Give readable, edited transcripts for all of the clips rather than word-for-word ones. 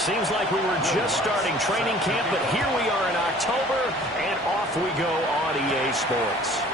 Seems like we were just starting training camp, but here we are in October, and off we go on EA Sports.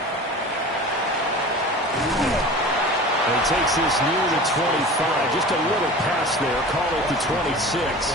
And he takes this near the 25. Just a little pass there. Call it the 26.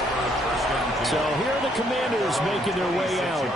So here are the Commanders making their way out.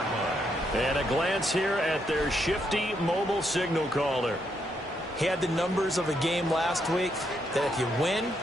And a glance here at their shifty mobile signal caller. He had the numbers of a game last week that if you win,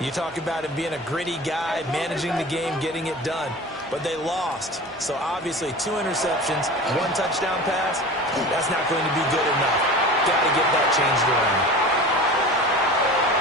you talk about him being a gritty guy, managing the game, getting it done. But they lost. So obviously 2 interceptions, 1 touchdown pass, that's not going to be good enough. Got to get that changed around.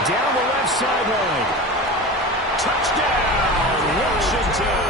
Down the left sideline. Touchdown, Washington.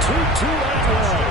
Tutu Atwell.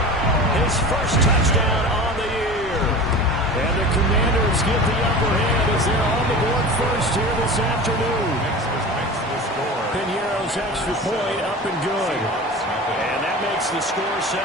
His first touchdown on the year. And the Commanders get the upper hand as they're on the board first here this afternoon. Piñeiro's extra point up and good. And that makes the score 7-0.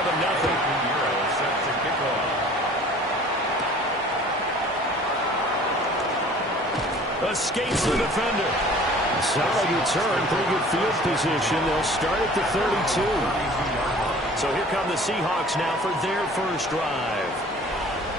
Escapes the defender. Solid return, pretty good field position. They'll start at the 32. So here come the Seahawks now for their first drive.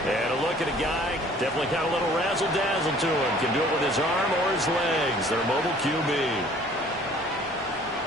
And a look at a guy, definitely got a little razzle-dazzle to him. Can do it with his arm or his legs. Their mobile QB.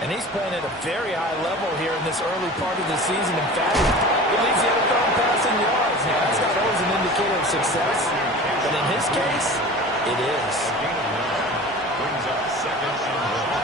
And he's playing at a very high level here in this early part of the season. In fact, he leads the NFL in passing yards. Now, that's not always an indicator of success, but in his case, it is. Brings up second and 1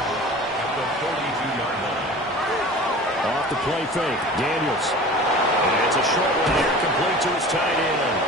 at the 42-yard line. Off the play fake, Daniels. And it's a short one here, complete to his tight end.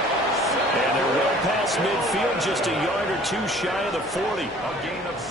And they're well past midfield, just a yard or 2 shy of the 40.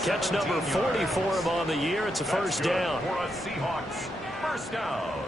Catch number 40 for him on the year. It's a first down. For a Seahawks first down.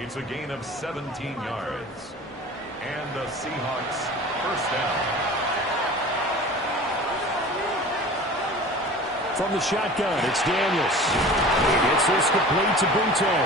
It's a gain of 17 yards. And the Seahawks first down. From the shotgun, it's Daniels. He gets this complete to Butte.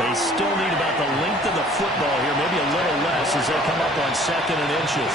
They still need about the length of the football here, maybe a little less as they come up on 2nd and inches.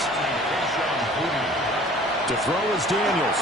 To throw is Daniels.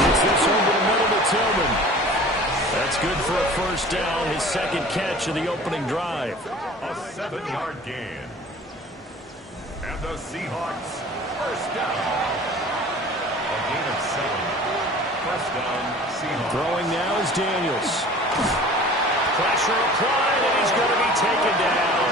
Gets this over the middle to Tillman. That's good for a first down, his second catch of the opening drive. A 7-yard gain. And the Seahawks first down. A gain of 7. First down, Seahawks. Throwing now is Daniels. Pressure applied, and he's going to be taken down.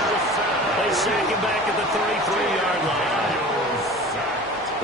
They sack him back at the 33-yard line.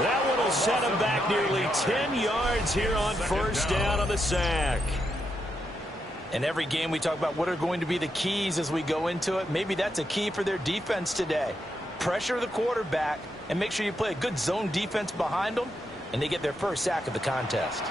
That one will set him back nearly 10 yards here on first down on the sack. In every game we talk about what are going to be the keys as we go into it. Maybe that's a key for their defense today. Pressure the quarterback and make sure you play a good zone defense behind them, and they get their first sack of the contest.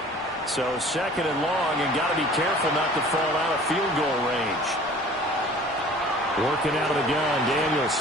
So 2nd and long, and got to be careful not to fall out of field goal range. Working out of the gun, Daniels.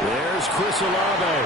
There's Chris Olave.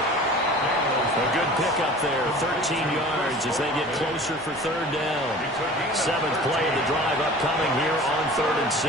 A good pickup there, 13 yards as they get closer for 3rd down. 7th play of the drive upcoming here on 3rd and 6.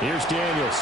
Here's Daniels.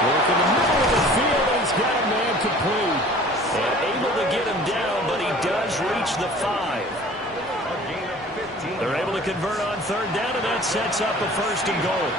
Working the middle of the field, and he's got a man complete. And able to get him down, but he does reach the 5. They're able to convert on 3rd down, and that sets up a 1st and goal.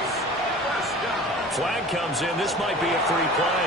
Flag comes in. This might be a free play.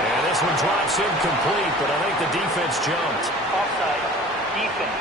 And this one drops incomplete, but I think the defense jumped. Offside. Defense.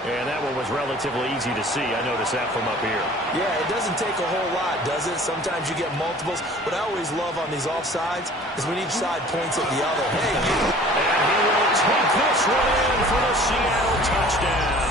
And that one was relatively easy to see. I noticed that from up here. Yeah, it doesn't take a whole lot, does it? Sometimes you get multiples. What I always love on these offsides is when each side points at the other. Hey, and he will take this one in for the Seattle touchdown.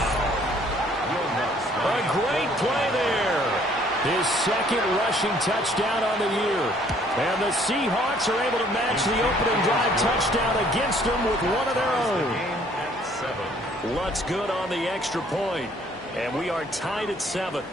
A great play there. His 2nd rushing touchdown on the year. And the Seahawks are able to match the opening drive touchdown against them with one of their own. Lutz good on the extra point. And we are tied at 7.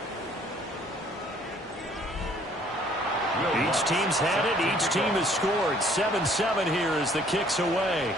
Each team's had it. Each team has scored. 7-7 here as the kick's away.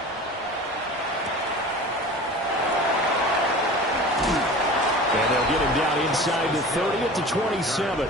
And they'll get him down inside the 30 at the 27.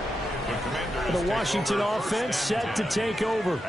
The Washington offense set to take over.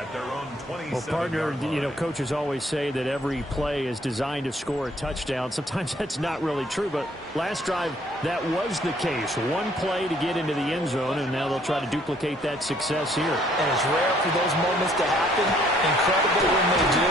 Well, partner, you know, coaches always say that every play is designed to score a touchdown. Sometimes that's not really true, but last drive, that was the case. One play to get into the end zone, and now they'll try to duplicate that success here. And it's rare for those moments to happen. Incredible when they do.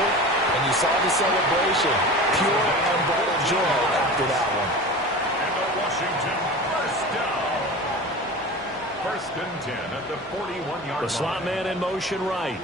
And you saw the celebration. Pure, unbridled joy after that one. And the Washington first down. First and 10 at the 41-yard line. The slot man in motion right.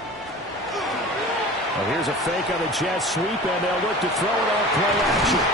Well, here's a fake on a jet sweep, and they'll look to throw it on play action.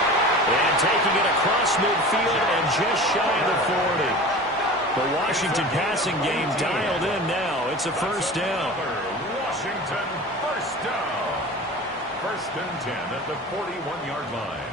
And taking it across midfield and just shy of the 40. The Washington passing game dialed in now. It's a first down. Washington first down. First and 10 at the 41-yard line.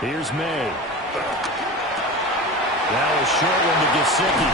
Here's May. Now a short one to Gesicki.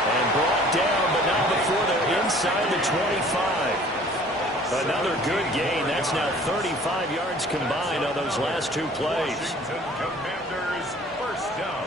And brought down, but not before they're inside the 25. Another good gain. That's now 35 yards combined on those last two plays. Washington Commanders first down.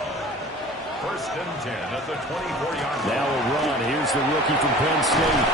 First and 10 at the 24-yard line. Now a run. Here's the rookie from Penn State.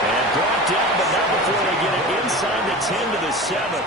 And brought down, but not before they get it inside the 10 to the 7.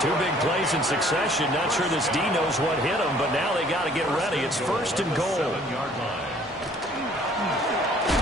Two big plays in succession. Not sure this D knows what hit them, but now they got to get ready. It's first and goal.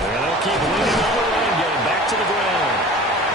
And they'll keep leaning on the run game. Back to the ground.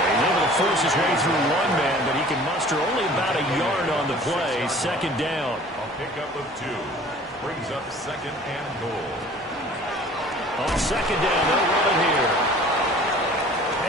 He's able to force his way through one man, but he can muster only about a yard on the play. Second down. A pickup of 2 brings up second and goal. On second down, they'll run it here.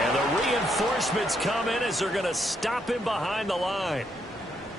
And the reinforcements come in as they're going to stop him behind the line.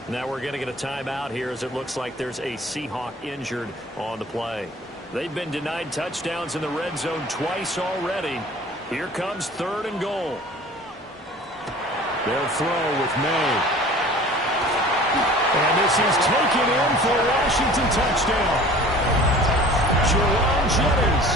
Now we're going to get a timeout here as it looks like there's a Seahawk injured on the play. They've been denied touchdowns in the red zone twice already. Here comes third and goal. They'll throw with May. And this is taken in for a Washington touchdown. Jerome Jennings.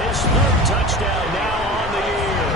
His third touchdown now on the year.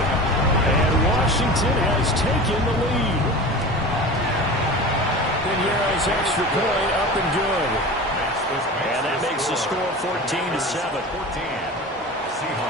And Washington has taken the lead. Pinheiro's extra point up and good. And that makes the score 14-7.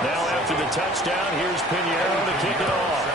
Now after the touchdown, here's Pinheiro to kick it off.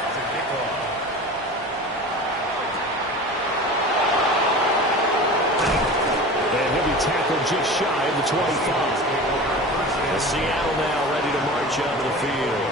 And he'll be tackled just shy of the 25. And Seattle now ready to march onto the field.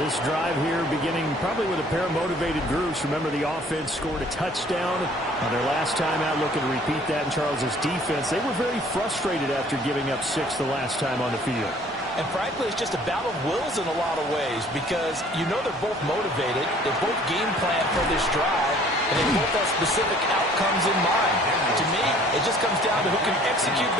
This drive here beginning probably with a pair of motivated groups. Remember, the offense scored a touchdown on their last time out. Looking to repeat that in Charles's defense. They were very frustrated after giving up 6 the last time on the field. And frankly, it's just a battle of wills in a lot of ways because you know they're both motivated. They both game plan for this drive, and they both have specific outcomes in mind. To me, it just comes down to who can execute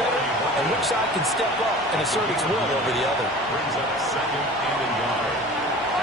better and which side can step up and assert its will over the other. Brings up second and a yard.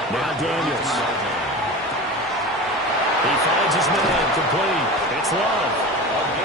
Now Daniels. He finds his man complete. It's Love.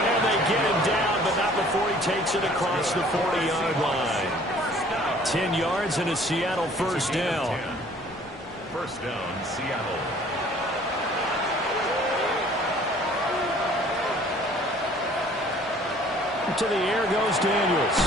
And they get him down, but not before he takes it across the 40-yard line. 10 yards and a Seattle first down. First down, Seattle. To the air goes Daniels.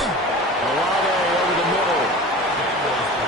Olave over the middle.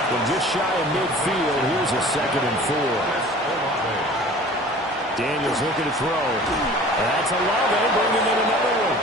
From just shy of midfield, here's a 2nd and 4. Daniels looking to throw. That's Olave bringing in another one.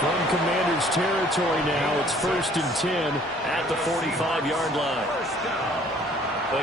From Commanders territory now, it's first and 10 at the 45-yard line.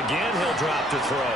Again, he'll drop to throw.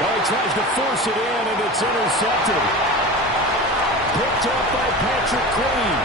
Well, he tries to force it in, and it's intercepted. Picked up by Patrick Queen.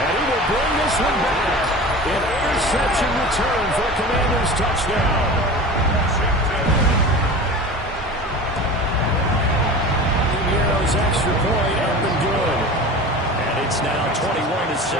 And he will bring this one back. An interception return for a Commanders touchdown. Pinheiro's extra point up and good. And it's now 21-7.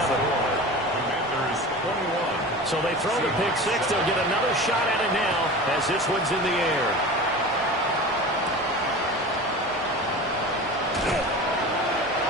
Commanders 21. So they throw the pick six. They'll get another shot at it now as this one's in the air.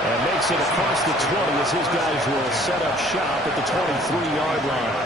And makes it across the 20 as his guys will set up shop at the 23-yard line.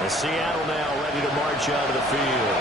And Seattle now ready to march out of the field.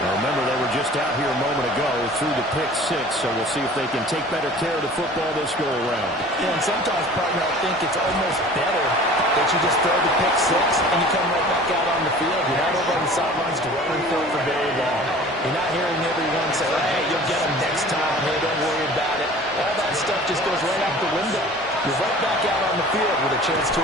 Now remember, they were just out here a moment ago through the pick six, so we'll see if they can take better care of the football this go-around. Yeah, and sometimes, partner, I think it's almost better that you just throw the pick six and you come right back out on the field. You're not over on the sidelines dwelling for very long. You're not hearing everyone say, hey, you'll get them next time. Hey, don't worry about it. All that stuff just goes right out the window. You're right back out on the field with a chance to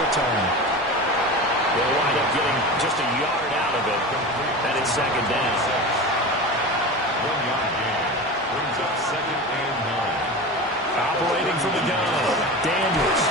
return. They'll wind up getting just a yard out of it. That is second down. 1 yard gain brings up 2nd and 9. Operating from the gun, Daniels.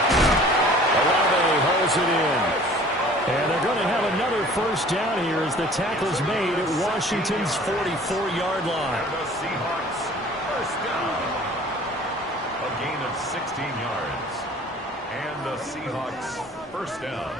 Olave holds it in. And they're going to have another first down here as the tackle's made at Washington's 44-yard line. And the Seahawks first down. A gain of 16 yards. And the Seahawks first down.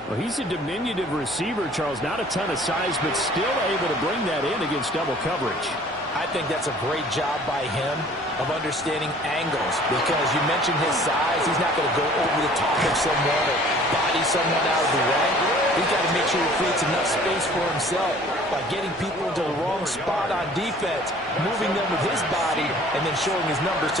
Well, he's a diminutive receiver, Charles. Not a ton of size, but still able to bring that in against double coverage. I think that's a great job by him of understanding angles, because you mentioned his size. He's not going to go over the top of someone or body someone out of the way. He's got to make sure he creates enough space for himself by getting people into the wrong spot on defense, moving them with his body, and then showing his numbers to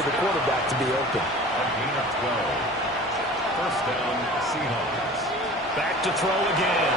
the quarterback to be open. A gain of 12. First down, Seahawks. Back to throw again.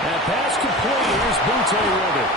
And pass complete. Here's Butte with it.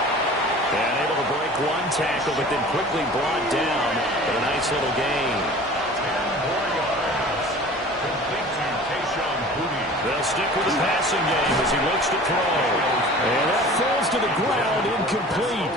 And able to break one tackle, but then quickly brought down. But a nice little gain. 10 more yards. Complete to Kayshon Boutte. They'll stick with the passing game as he looks to throw. And that falls to the ground, incomplete.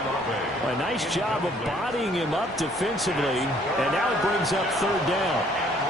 A nice job of bodying him up defensively. And now it brings up third down.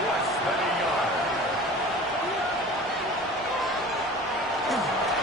Less than a yard.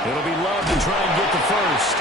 It'll be Love to try and get the first.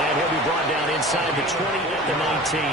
And he'll be brought down inside the 20 at the 19.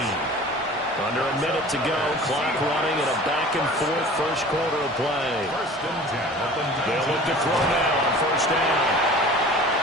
Under a minute to go. Clock running and a back-and-forth first quarter of play. First and 10 at the 19. They'll look to throw now on first down.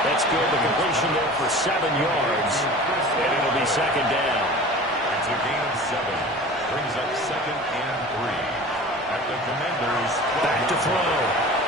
That's good. The completion there for 7 yards. And it'll be second down. It's a gain of 7. Brings up 2nd and 3. At the Commanders. Back to throw.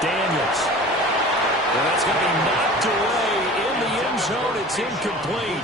Daniels. And that's going to be knocked away in the end zone. It's incomplete.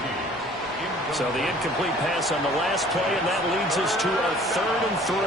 So the incomplete pass on the last play, and that leads us to a 3rd and 3. 3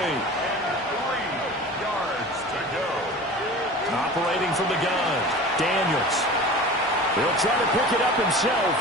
yards to go. Operating from the gun, Daniels. He'll try to pick it up himself.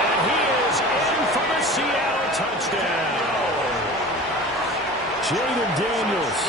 And he is in for the Seattle touchdown. Jaden Daniels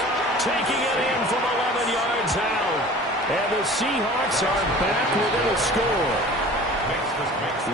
Taking it in from 11 yards out. and the Seahawks are back within a score.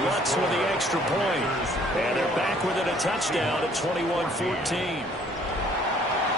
Lutz with the extra point. And they're back within a touchdown at 21-14.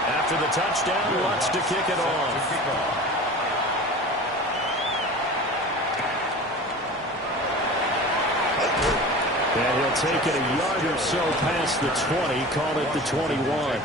After the touchdown, Lutz to kick it off. And he'll take it a yard or so past the 20, call it the 21.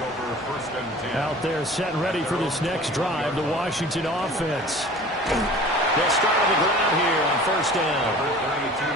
Out there set and ready for this next drive, the Washington offense. They'll start on the ground here on first down.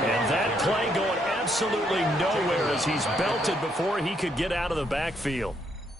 And that play going absolutely nowhere as he's belted before he could get out of the backfield.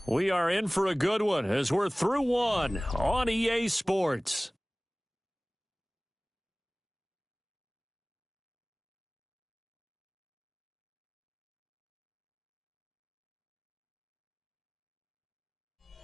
We are in for a good one as we're through one on EA Sports.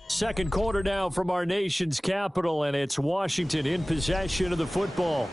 Second quarter now from our nation's capital, and it's Washington in possession of the football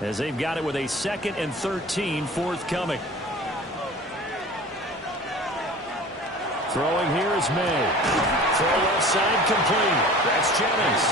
as they've got it with a 2nd and 13 forthcoming. Throwing here is May. Throw left side complete. That's Jennings.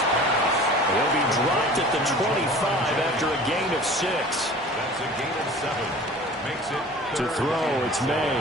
He'll be dropped at the 25 after a gain of 6. That's a gain of 7. Makes it To throw, it's May.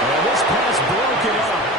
And this pass broken up.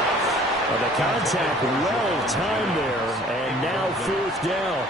Well, the contact well timed there, and now 4th down.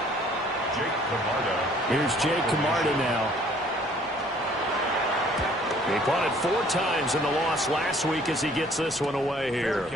Jake Camarda. Here's Jake Camarda now. He punted 4 times in the loss last week as he gets this one away here.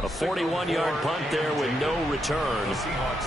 A 41-yard punt there with no return.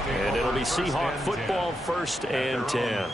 And it'll be Seahawk football, 1st and 10.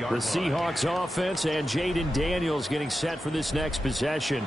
The Seahawks offense and Jaden Daniels getting set for this next possession.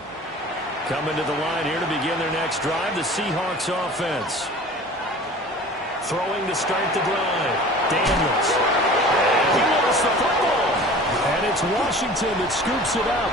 Coming to the line here to begin their next drive, the Seahawks offense. Throwing to start the drive. Daniels. And he lost the football. And it's Washington that scoops it up.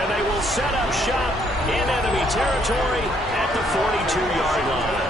And they will set up shop in enemy territory at the 42-yard line.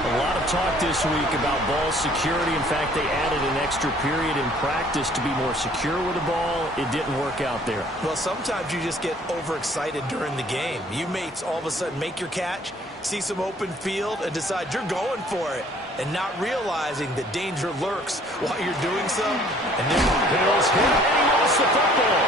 A lot of talk this week about ball security. In fact, they added an extra period in practice to be more secure with the ball. It didn't work out there. Well, sometimes you just get overexcited during the game. You may all of a sudden make your catch, see some open field, and decide you're going for it, and not realizing that danger lurks while you're doing so. And then Bill's hit, and he lost the football.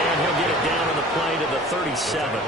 And he'll get it down to the play to the 37.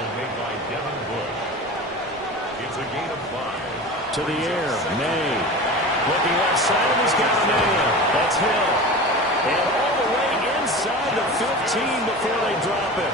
It's a gain of 5. To the air, May. Looking left side, and he's got a man. That's Hill. And all the way inside the 15 before they drop it.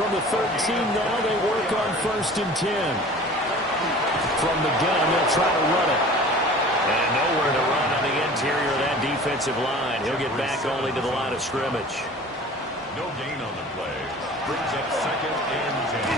From the 13 now, they work on 1st and 10. From the gun, they'll try to run it. And nowhere to run on the interior of that defensive line. He'll get back only to the line of scrimmage. No gain on the play. Brings up 2nd and 10.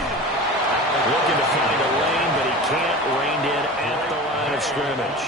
Looking to find a lane, but he can't. Reined in at the line of scrimmage.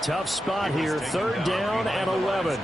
Tough spot here. 3rd down and 11. A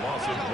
loss of 1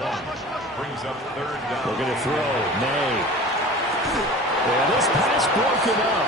brings up 3rd down. Looking to throw. May. And this pass broken up.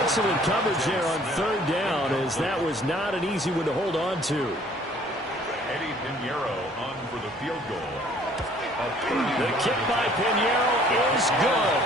Excellent coverage there on 3rd down, as that was not an easy one to hold on to. Eddie Pinheiro on for the field goal. The kick by Pinheiro is good.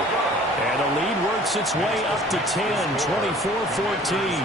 And the lead works its way up to 10, 24-14.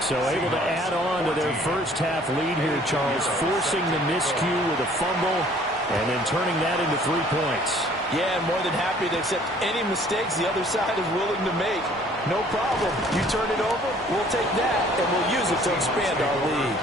So able to add on to their first half lead here, Charles, forcing the miscue with a fumble and then turning that into 3 points. yeah, and more than happy to accept any mistakes the other side is willing to make. No problem. You turn it over, we'll take that, and we'll use it to expand our lead.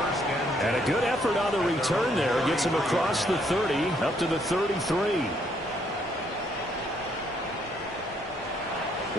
And a good effort on the return there. Gets him across the 30, up to the 33.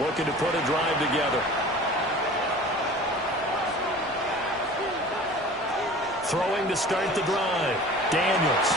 Looking to put a drive together. Throwing to start the drive. Daniels.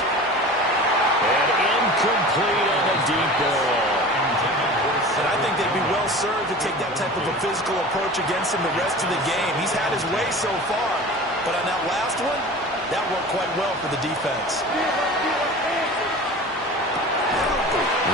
And incomplete on a deep ball. And I think they'd be well served to take that type of a physical approach against him the rest of the game. He's had his way so far, but on that last one, that worked quite well for the defense.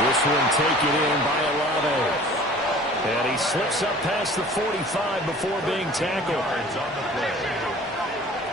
This one taken in by Olave. And he slips up past the 45 before being tackled.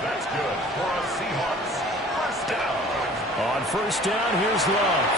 That's good for a Seahawks first down. On 1st down, here's Love.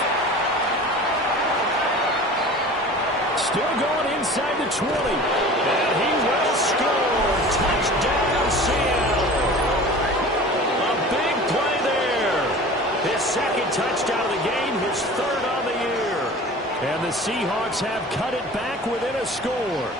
Still going inside the 20. And he will score. Touchdown, Seattle. A big play there. His 2nd touchdown of the game, his 3rd on the year. And the Seahawks have cut it back within a score.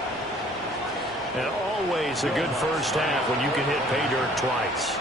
And always a good first half when you can hit pay dirt twice.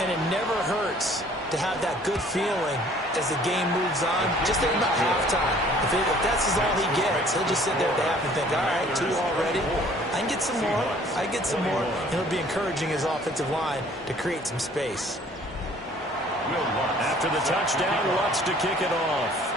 And it never hurts to have that good feeling as the game moves on. Just think about halftime. If that's all he gets, he'll just sit there at the half and think, all right, 2 already. I can get some more. I can get some more. And he'll be encouraging his offensive line to create some space. After the touchdown, Lutz to kick it off.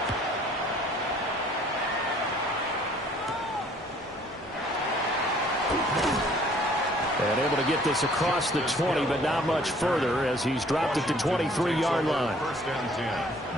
And able to get this across the 20, but not much further as he's dropped it to 23-yard line.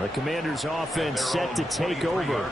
The Commanders' offense set to take over.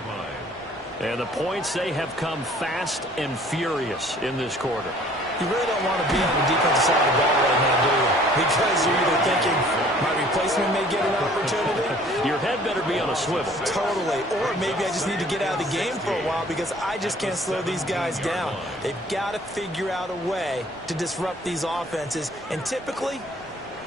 And the points, they have come fast and furious in this quarter. You really don't want to be on the defensive side of the ball right now, do you? Because you're either thinking, my replacement may get an opportunity. Your head better be on a swivel. Totally. Or maybe I just need to get out of the game for a while because I just can't slow these guys down. They've got to figure out a way to disrupt these offenses. And typically,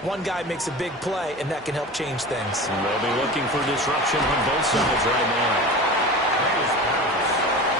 one guy makes a big play, and that can help change things. They'll be looking for disruption on both sides right now.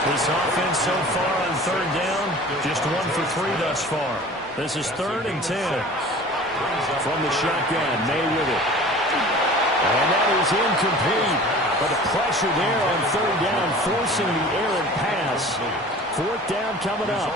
This offense so far on 3rd down, just 1 for 3 thus far. This is 3rd and 10. From the shotgun, May with it. And that is incomplete. But the pressure there on 3rd down, forcing the errant pass. 4th down coming up.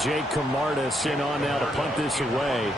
Jake Camarda sent on now to punt this away.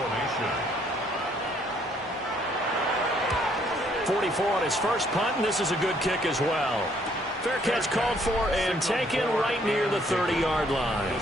44 on his first punt, and this is a good kick as well. Fair catch called for and taken right near the 30-yard line.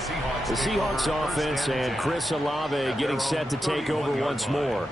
The Seahawks offense and Chris Olave getting set to take over once more.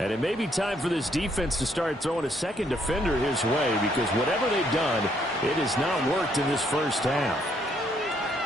And it may be time for this defense to start throwing a second defender his way, because whatever they've done, it has not worked in this first half.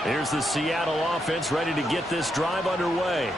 Here's the Seattle offense ready to get this drive underway.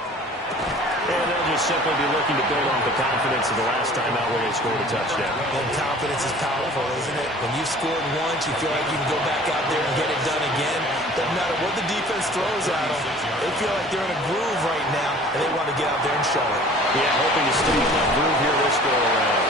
And they'll just simply be looking to build on the confidence of the last time out where they scored a touchdown. And confidence is powerful, isn't it? When you've scored once, you feel like you can go back out there and get it done again. Doesn't matter what the defense throws at them. They feel like they're in a groove right now, and they want to get out there and show it. Yeah, hoping to stay in that groove here this go-around.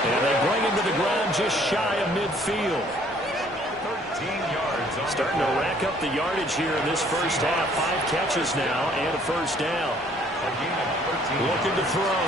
And they bring him to the ground just shy of midfield. 13 yards. Starting to rack up the yardage here in this first half. 5 catches now and a first down. Looking to throw.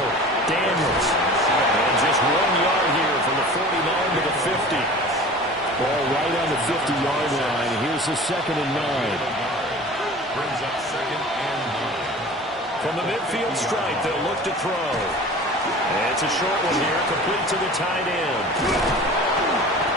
Daniels. And just 1 yard here from the 49 to the 50. Ball right on the 50-yard line. Here's the 2nd and 9. Brings up 2nd and 9. From the midfield stripe, they'll look to throw. And it's a short one here, complete to the tight end.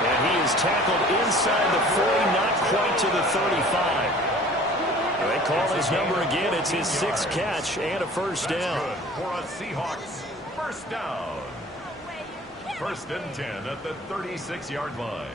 And he is tackled inside the 40, not quite to the 35. They call his number again. It's his 6th catch and a first down. For a Seahawks first down. 1st and 10 at the 36-yard line.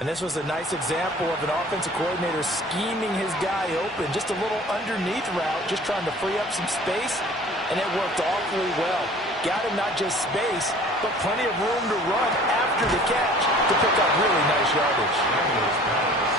And this was a nice example of an offensive coordinator scheming his guy open. Just a little underneath route, just trying to free up some space, and it worked awfully well. Got him not just space, but plenty of room to run after the catch to pick up really nice yardage.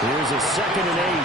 Here's a 2nd and 8.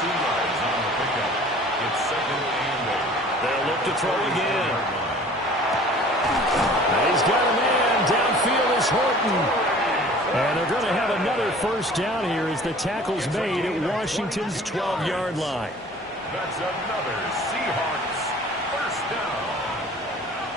2 yards on the pickup. It's 2nd and 8. They'll look to throw again. He's got a man. Downfield is Horton. And they're going to have another first down here as the tackle's made at Washington's 12-yard line. That's another Seahawks first down.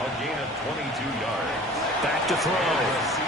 A gain of 22 yards. Back to throw.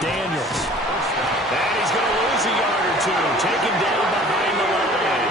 Daniels. And he's going to lose a yard or two. Taken down behind the line.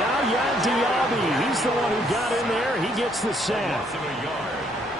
Yaya Diaby. He's the one who got in there. He gets the sack.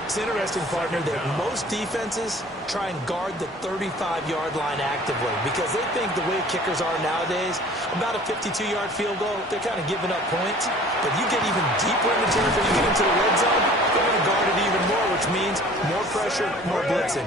It's interesting, partner, that most defenses try and guard the 35-yard line actively because they think the way kickers are nowadays, about a 52-yard field goal, they're kind of giving up points. But you get even deeper in the territory, you get into the red zone, they're going to guard it even more, which means more pressure, more blitzing.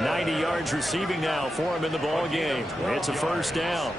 90 yards receiving now for him in the ball game. It's a first down.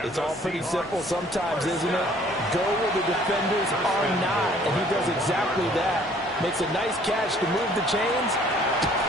It's all pretty simple sometimes, isn't it? Go where the defenders are not, and he does exactly that. Makes a nice catch to move the chains.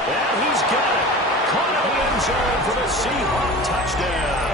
And he's got it. Caught in the end zone for the Seahawk touchdown.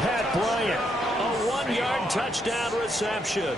Pat Bryant, a 1-yard touchdown reception.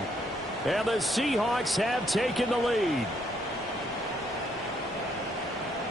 And the Seahawks have taken the lead.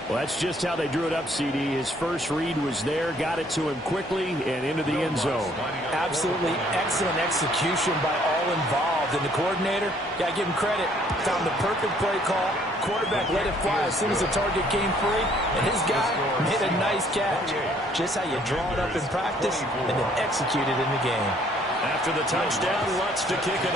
Well, that's just how they drew it up, CD. His first read was there, got it to him quickly, and into the end zone. Absolutely excellent execution by all involved. And the coordinator, got to give him credit, found the perfect play call. Quarterback let it fly as soon as the target came free, and his guy made a nice catch. Just how you draw it up in practice and then execute it in the game. After the touchdown, Lutz to kick it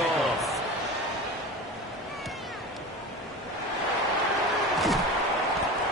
off.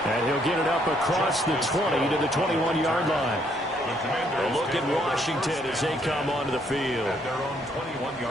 And he'll get it up across the 20 to the 21-yard line. A look at Washington as they come onto the field.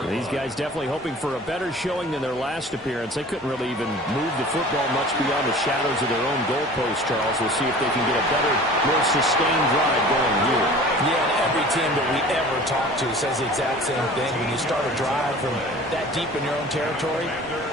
These guys definitely hoping for a better showing than their last appearance. They couldn't really even move the football much beyond the shadows of their own goalpost, Charles. We'll see if they can get a better, more sustained drive going here. Yeah, and every team that we ever talk to says the exact same thing. When you start a drive from that deep in your own territory,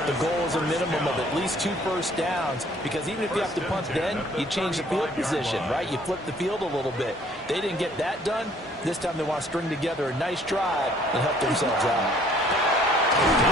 the goal is a minimum of at least 2 first downs, because even if you have to punt then, you change the field position, right? You flip the field a little bit. They didn't get that done. This time they want to string together a nice drive and help themselves out.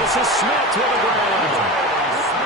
This is Smith to the ground.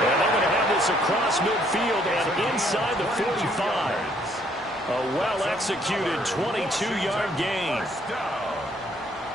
And they're going to have this across midfield and inside the 45. A well-executed 22-yard gain.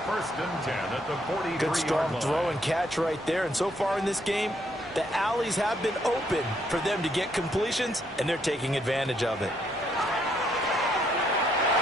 First and 10 at the 43-yard line. Good strong throw and catch right there. And so far in this game, the alleys have been open for them to get completions, and they're taking advantage of it.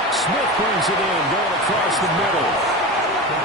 Smith brings it in, going across the middle.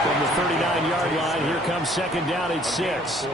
From the 39-yard line, here comes second down at 6.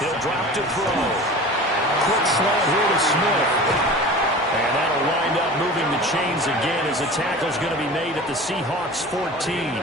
He'll drop to throw. quick slant here to Smith. And that'll wind up moving the chains again as the tackle's going to be made at the Seahawks 14.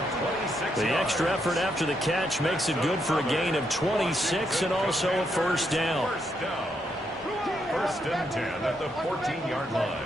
The extra effort after the catch makes it good for a gain of 26 and also a first down. First and 10 at the 14-yard line.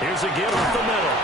Here's a give up the middle.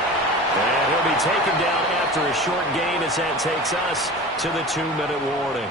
And he'll be taken down after a short gain as that takes us to the 2-minute warning.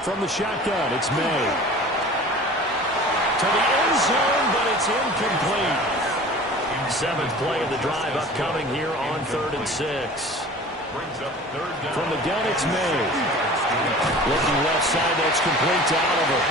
From the shotgun, it's May. To the end zone, but it's incomplete. 7th play of the drive upcoming here on 3rd and 6. From the gun, it's May. Looking left side, that's complete to Oliver.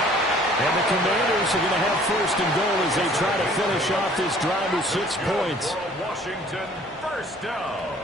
And the Commanders are going to have 1st and goal as they try to finish off this drive with 6 points. Washington, first down.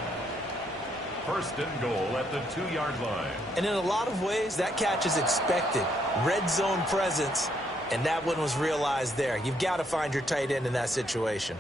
1st and goal at the 2-yard line. And in a lot of ways, that catch is expected. Red zone presence, and that one was realized there. You've got to find your tight end in that situation.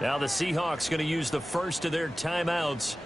Now the Seahawks going to use the first of their timeouts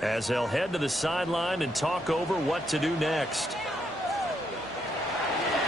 as they'll head to the sideline and talk over what to do next.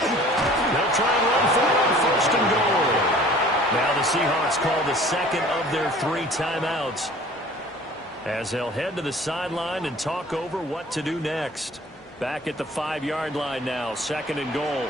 They'll try and run for it on 1st and goal. Now the Seahawks call the second of their 3 timeouts as they'll head to the sideline and talk over what to do next. Back at the 5-yard line now, 2nd and goal.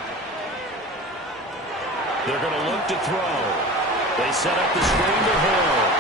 They're going to look to throw. They set up the screen to Hill.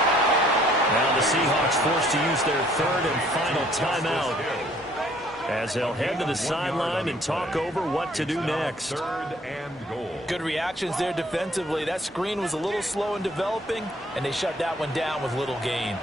Now the Seahawks forced to use their 3rd and final timeout as they'll head to the sideline and talk over what to do next. 3rd and goal. Good reactions there defensively. That screen was a little slow in developing, and they shut that one down with little gain.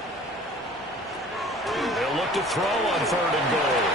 They'll look to throw on 3rd and goal.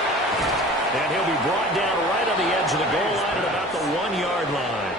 And he'll be brought down right on the edge of the goal line at about the 1-yard line.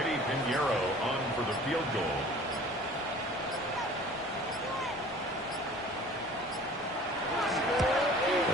Eddie Pinheiro on for the field goal.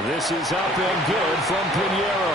This is up and good from Pinheiro.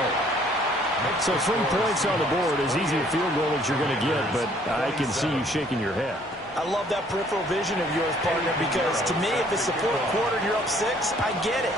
So 3 points on the board, as easy a field goal as you're going to get, but I can see you shaking your head. I love that peripheral vision of yours, partner, because to me, if it's the 4th quarter and you're up 6, I get it.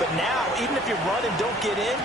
But now, even if you run and don't get in,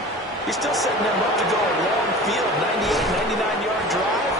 you're still setting them up to go a long field, 98, 99-yard drive.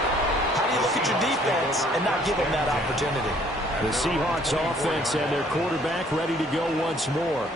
How do you look at your defense and not give them that opportunity? The Seahawks offense and their quarterback ready to go once more.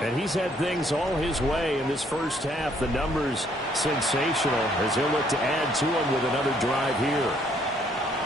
And he's had things all his way in this first half. The numbers sensational as he'll look to add to them with another drive here.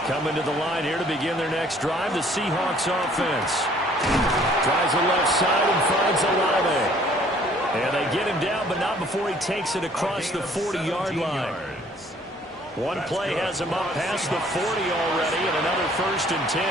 Coming to the line here to begin their next drive, the Seahawks offense. Tries the left side and finds Olave. And they get him down, but not before he takes it across the 40-yard line. One play has him up past the 40 already, and another 1st and 10.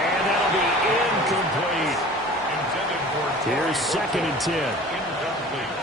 And that'll be incomplete. Here's 2nd and 10. Incomplete.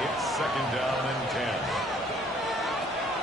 It's 2nd down and 10.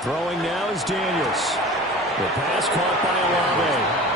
Throwing now is Daniels. The pass caught by Olave.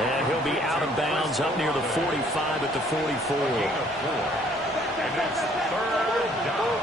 And he'll be out of bounds up near the 45 at the 44. And it's 3rd down.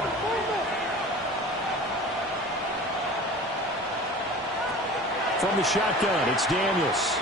From the shotgun, it's Daniels.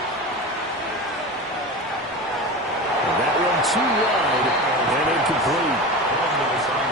That one too wide and incomplete.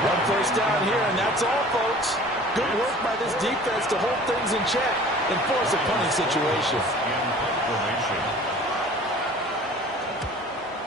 1 first down here, and that's all, folks. Good work by this defense to hold things in check and force a punting situation.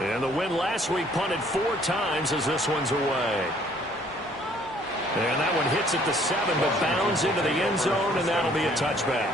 And the win last week punted 4 times as this one's away. And that one hits at the 7, but bounds into the end zone, and that'll be a touchback.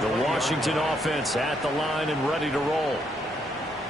The Washington offense at the line and ready to roll.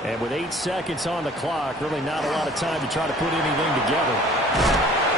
And with 8 seconds on the clock, really not a lot of time to try to put anything together.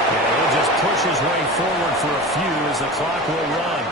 And he'll just push his way forward for a few as the clock will run.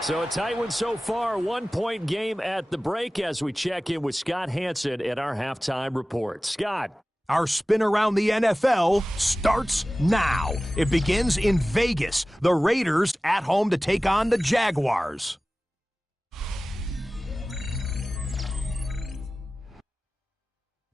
So a tight one so far, 1-point game at the break as we check in with Scott Hansen at our halftime report. Scott. Our spin around the NFL starts now. It begins in Vegas. The Raiders at home to take on the Jaguars.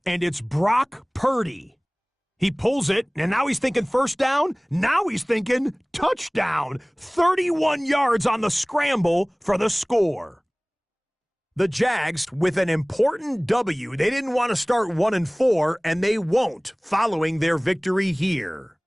And it's Brock Purdy. He pulls it, and now he's thinking first down. Now he's thinking touchdown. 31 yards on the scramble for the score. The Jags with an important W. They didn't want to start 1-4, and they won't following their victory here.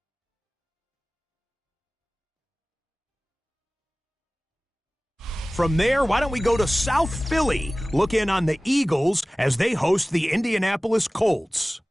From there, why don't we go to South Philly, look in on the Eagles as they host the Indianapolis Colts.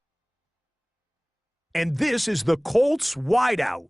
And this is the Colts wideout.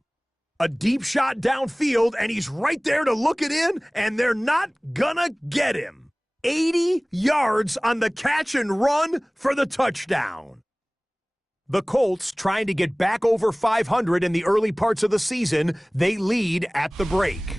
A deep shot downfield, and he's right there to look it in, and they're not gonna get him. 80 yards on the catch and run for the touchdown. The Colts trying to get back over 500 in the early parts of the season. They lead at the break.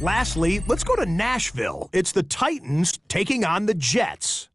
Lastly, let's go to Nashville. It's the Titans taking on the Jets.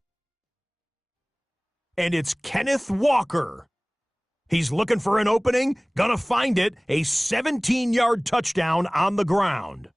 And it's Kenneth Walker. He's looking for an opening, gonna find it, a 17-yard touchdown on the ground.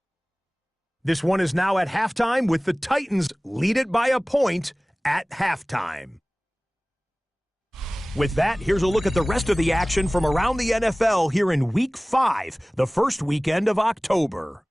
This one is now at halftime with the Titans lead it by a point at halftime. With that, here's a look at the rest of the action from around the NFL here in Week 5, the first weekend of October.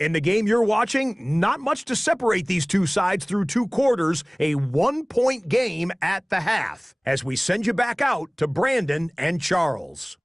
In the game you're watching, not much to separate these two sides through 2 quarters, a 1-point game at the half, as we send you back out to Brandon and Charles.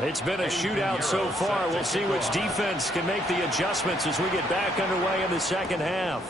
It's been a shootout so far. We'll see which defense can make the adjustments as we get back underway in the second half.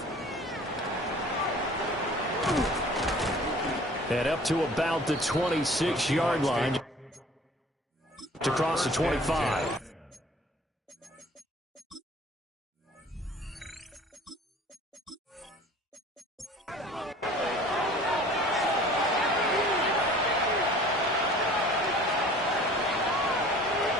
And up to about the 26-yard line to cross the 25.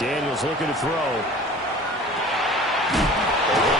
Daniels looking to throw. In the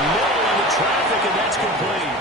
middle of the traffic, and that's complete.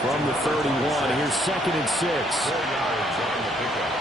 From the 31, here's 2nd and 6. 4 yards on the pickup.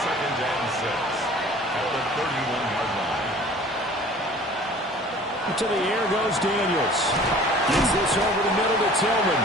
2nd and 6 at the 31-yard line. To the air goes Daniels. Gets this over the middle to Tillman.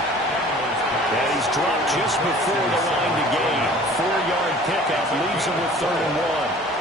And he's dropped just before the line to gain. 4-yard pickup leaves him with 3rd and 1.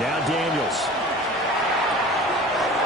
Now Daniels.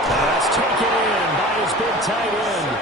That's taken in by his big tight end.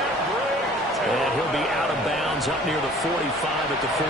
And he'll be out of bounds up near the 45 at the 44.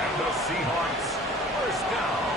And the Seahawks first down.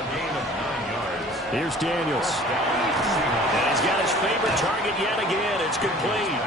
A gain of 9 yards. Here's Daniels. And he's got his favorite target yet again. It's complete.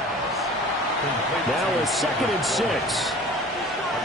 Now a 2nd and 6. A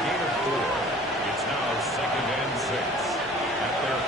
gain of 4. It's now 2nd and 6.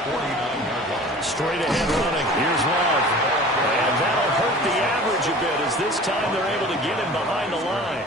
49-yard line. Straight ahead running. Here's Love. And that'll hurt the average a bit as this time they're able to get him behind the line.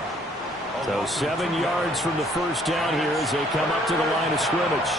So 7 yards from the first down here as they come up to the line of scrimmage.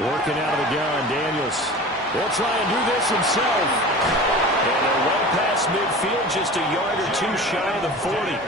Working out of the gun, Daniels. He'll try and do this himself. And they're well past midfield, just a yard or 2 shy of the 40.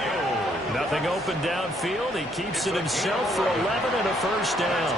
Nothing open downfield. He keeps it himself for 11 and a first down.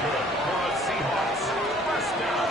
Seahawks first down.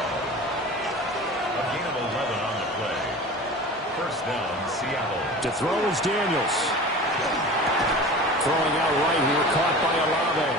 A gain of 11 on the play. First down, Seattle. To throw is Daniels. Throwing out right here, caught by Olave.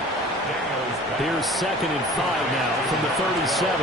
Here's 2nd and 5 now from the 37.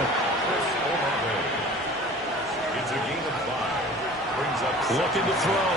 It's a gain of 5. Brings up looking to throw.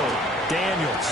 Daniels.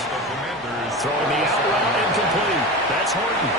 Throwing the out route incomplete. That's Horton.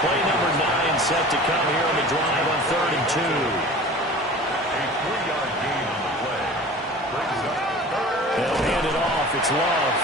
Play number 9 set to come here on the drive on 3rd and 2. A 3-yard gain on the play. Brings up 3rd. They'll hand it off. It's Love.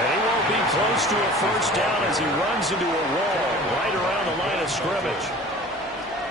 And he won't be close to a first down as he runs into a wall right around the line of scrimmage.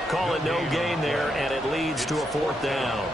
Call it no gain there, and it leads to a 4th down.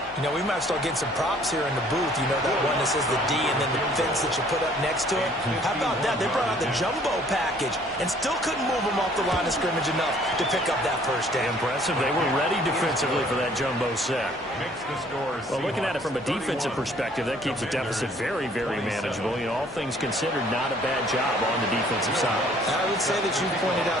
You know, we might start getting some props here in the booth. You know, that one that says the D and then the fence that you put up next to it. How about that? They brought out the jumbo package and still couldn't move them off the line of scrimmage enough to pick up that first down. Impressive. They were ready defensively for that jumbo set. Makes the score. Well, looking at it from a defensive perspective, that keeps the deficit very, very manageable. You know, all things considered, not a bad job on the defensive side. I would say that you pointed out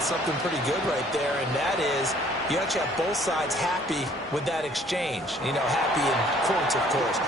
something pretty good right there, and that is you actually have both sides happy with that exchange. You know, happy in quotes, of course.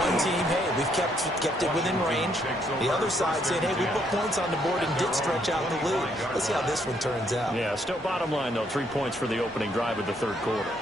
One team, hey, we've kept it within range. The other side saying, hey, we put points on the board and did stretch out the lead. Let's see how this one turns out. Yeah, still bottom line, though, 3 points for the opening drive of the third quarter.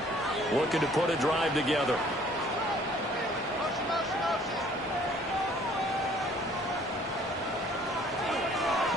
Looking to put a drive together.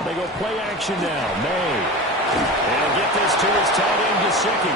They go play action now. May. And get this to his tight end, Gesicki.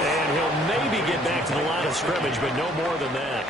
And he'll maybe get back to the line of scrimmage, but no more than that.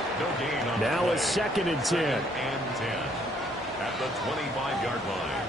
Now a 2nd and 10. Second and 10 at the 25-yard line.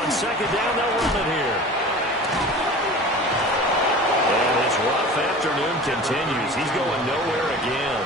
On second down, they'll run it here. And his rough afternoon continues. He's going nowhere again.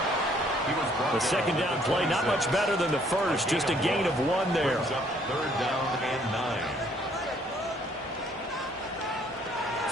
The second down play, not much better than the first, just a gain of 1 there. Third down and 9.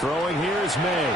Throwing here is May.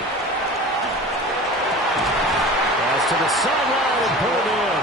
Pass to the sideline and pulled in.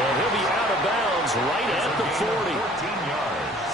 And he'll be out of bounds right at the 40. 14 yards.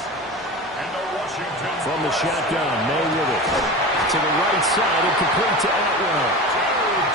And the Washington From the shotgun, May with it. To the right side and complete to Atwell.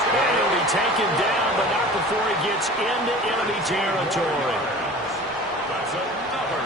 And he'll be taken down, but not before he gets into enemy territory.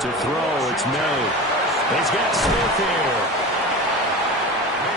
To throw, it's May. He's got Smith here.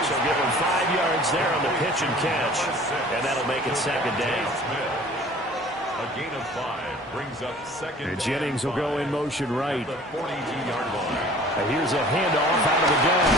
So give him 5 yards there on the pitch and catch. And that'll make it second down. A gain of 5 brings up second. And Jennings will go in motion right. The 42-yard line. Here's a handoff out of the gun.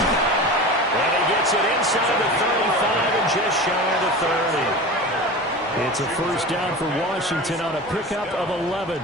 And he gets it inside the 35 and just shy of the 30. It's a first down for Washington on a pickup of 11.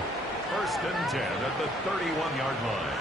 First and 10 at the 31-yard line.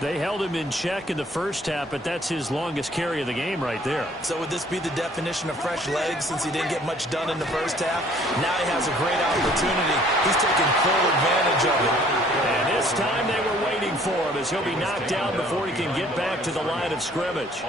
They held him in check in the first half, but that's his longest carry of the game right there. So would this be the definition of fresh legs since he didn't get much done in the first half? Now he has a great opportunity. He's taking full advantage of it. And this time they were waiting for him as he'll be knocked down before he can get back to the line of scrimmage.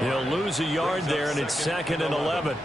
He'll lose a yard there, and it's 2nd and 11.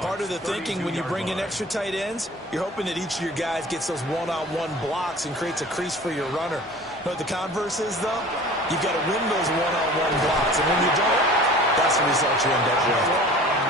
Part of the thinking when you bring in extra tight ends, you're hoping that each of your guys gets those one-on-one blocks and creates a crease for your runner. But the converse is, though, you've got to win those one-on-one blocks. And when you don't, that's the result you end up with.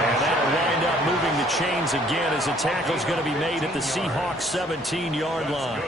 And that'll wind up moving the chains again as the tackle's going to be made at the Seahawks 17-yard line.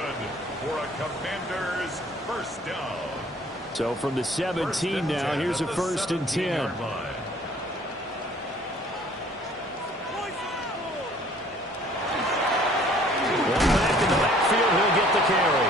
For a Commander's first down. So from the 17 now, here's a 1st and 10. Carry.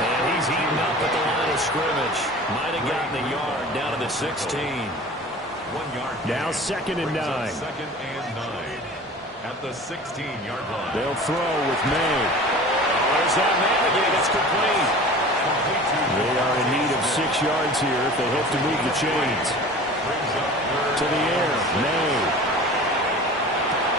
And he's eaten up at the line of scrimmage. Might have gotten a yard down to the 16. 1 yard. Now 2nd and 9. Second and 9 at the 16-yard line. They'll throw with May. There's that man again. It's complete. They are in need of 6 yards here if they hope to move the chains. To the air, May.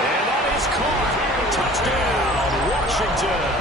And that is caught. Touchdown, Washington.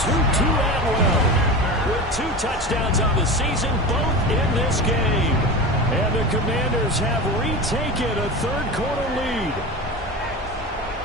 To Atwell with 2 touchdowns on the season, both in this game. And the Commanders have retaken a third-quarter lead.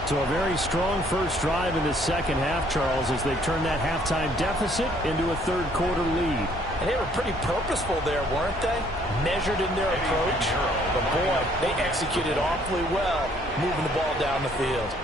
So a very strong first drive in the second half, Charles, as they turn that halftime deficit into a third-quarter lead. And they were pretty purposeful there, weren't they? Measured in their approach. But, boy, they executed awfully well, moving the ball down the field.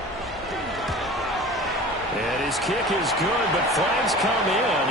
And his kick is good, but flags come in.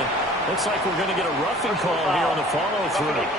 Looks like we're going to get a roughing call here on the follow-through.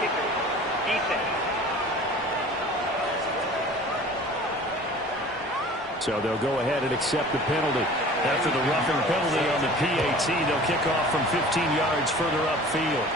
So they'll go ahead and accept the penalty. After the roughing penalty on the PAT, they'll kick off from 15 yards further upfield.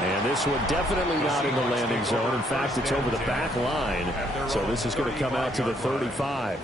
And this one definitely not in the landing zone. In fact, it's over the back line. So this is going to come out to the 35.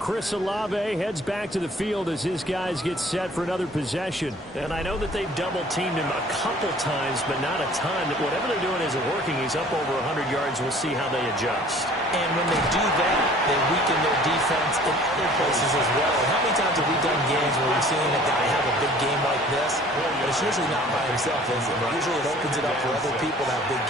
Chris Olave heads back to the field as his guys get set for another possession. And I know that they've double-teamed him a couple times, but not a ton. Whatever they're doing isn't working. He's up over 100 yards. We'll see how they adjust. And when they do that, they weaken their defense in other places as well. And how many times have we done games where we've seen a guy have a big game like this? But it's usually not by himself, is it? Usually it opens it up for other people to have big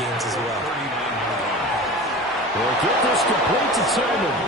games as well. We'll get this complete to Tillman.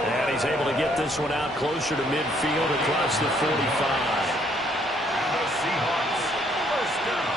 And he's able to get this one out closer to midfield across the 45. The Seahawks, first down.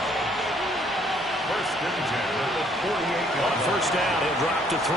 First and 10 at the 48-yard On first down, he'll drop to throw.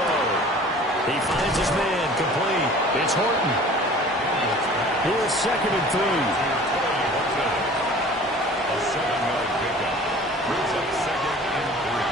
He finds his man, complete. It's Horton. Here's 2nd and 3. A 7-yard pickup. Brings up 2nd and 3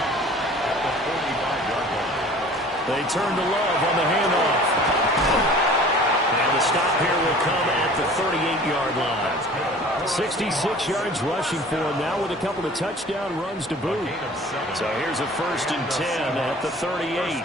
at the 45-yard line. They turn to Love on the handoff. And the stop here will come at the 38-yard line. 66 yards rushing for him now with a couple of touchdown runs to boot. So here's a 1st and 10 at the 38.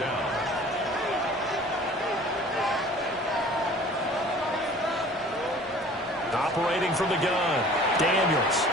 Operating from the gun, Daniels.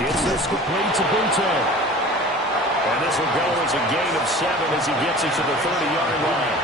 Gets this complete to Bunte. And this will go as a gain of 7 as he gets it to the 30-yard line.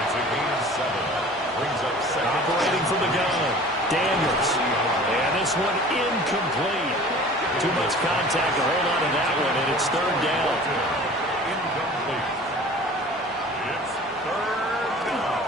It's a gain of 7. Brings up 2nd. Operating from the gun, Daniels. And this one incomplete. Too much contact to hold on to that one, and it's 3rd down. Incomplete. It's 3rd down.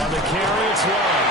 On the carry, it's Love.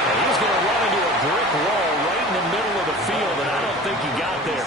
And he's going to run into a brick wall right in the middle of the field, and I don't think he got there.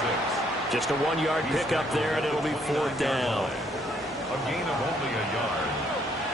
Just a 1-yard pickup there, and it'll be 4th down. A gain of only a yard.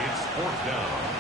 It's 4th down.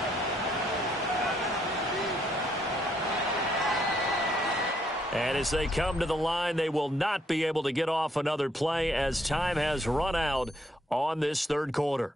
And as they come to the line, they will not be able to get off another play as time has run out on this 3rd quarter.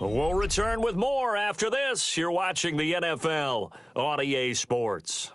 We'll return with more after this. You're watching the NFL on EA Sports.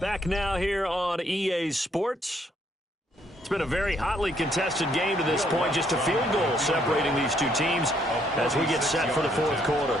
Back now here on EA Sports. It's been a very hotly contested game to this point. Just a field goal separating these two teams as we get set for the 4th quarter.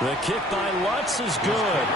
The kick by Lutz is good.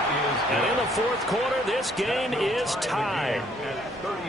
And in the 4th quarter, this game is tied.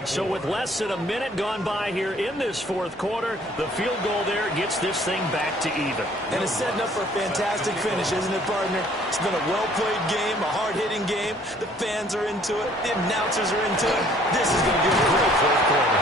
So with less than a minute gone by here in this 4th quarter, the field goal there gets this thing back to even. And it's setting up for a fantastic finish, isn't it, partner? It's been a well-played game, a hard-hitting game. The fans are into it. The announcers are into it. This is going to be a great 4th quarter.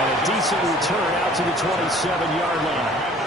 And a decent return out to the 27-yard line.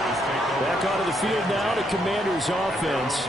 Back onto the field now, the Commanders' offense.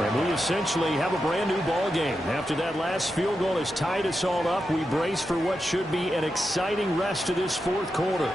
And we essentially have a brand-new ball game. After that last field goal has tied us all up, we brace for what should be an exciting rest of this 4th quarter.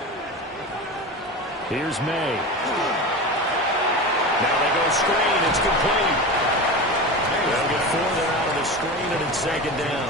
Here's May. Now they go screen. It's complete. They'll get 4 there out of the screen, and it's 2nd down.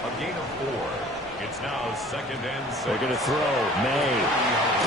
A gain of 4. It's now 2nd and 6. They're going to throw. May.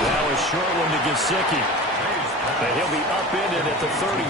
Now a short one to Gesicki. And he'll be upended at the 33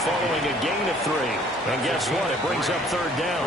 following a gain of 3. And guess what? It brings up 3rd down.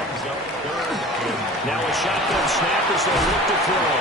Now a shotgun snap as they look to throw.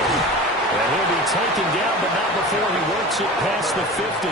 And he'll be taken down, but not before he works it past the 50.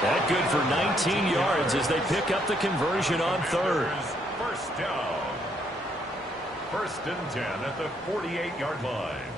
That good for 19 yards as they pick up the conversion on 3rd. First down. 1st and 10 at the 48-yard line.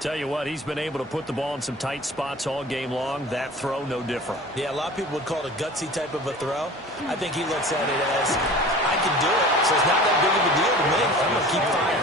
Tell you what, he's been able to put the ball in some tight spots all game long. That throw, no different. Yeah, a lot of people would call it a gutsy type of a throw. I think he looks at it as, I can do it, so it's not that big of a deal to me. I'm going to keep firing.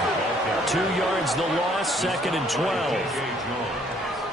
2 yards the loss, 2nd and 12.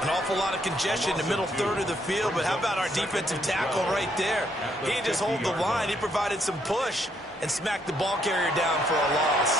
An awful lot of congestion in the middle 3rd of the field, but how about our defensive tackle right there? He didn't just hold the line. He provided some push and smacked the ball carrier down for a loss.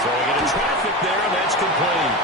So we get a traffic there, and that's complete.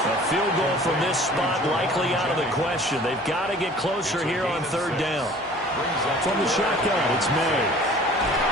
A field goal from this spot likely out of the question. They've got to get closer here on 3rd down. From the shotgun, it's May.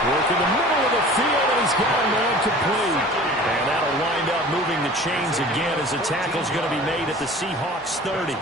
Work in the middle of the field, and he's got a man complete. And that'll wind up moving the chains again as the tackle's going to be made at the Seahawks 30.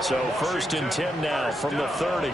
So 1st and 10 now from the 30.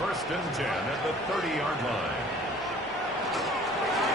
1st and 10 at the 30-yard line.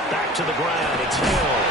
Back to the ground, it's Hill.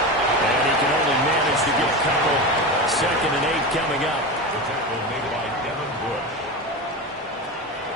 And he can only manage to get a couple. 2nd and 8 coming up. The tackle made by Devin Bush.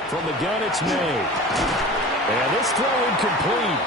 From the gun, it's May. And this throw incomplete.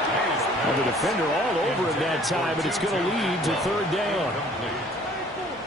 Well, the defender all over it that time, but it's going to lead to third down.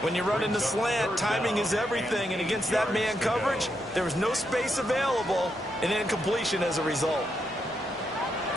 When you run in the slant, timing is everything, and against that man coverage, there was no space available, and incompletion as a result.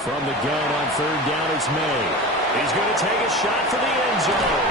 From the gun on third down, it's May. He's going to take a shot for the end zone.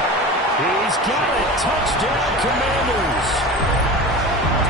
He's got it. Touchdown, Commanders.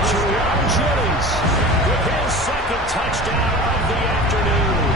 Jerome Jennings With his second touchdown of the afternoon.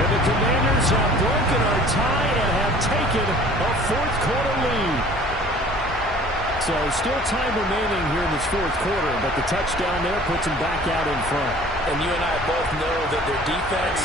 and the Commanders have broken our tie and have taken a fourth quarter lead. So still time remaining here in this fourth quarter, but the touchdown there puts them back out in front. And you and I both know that their defense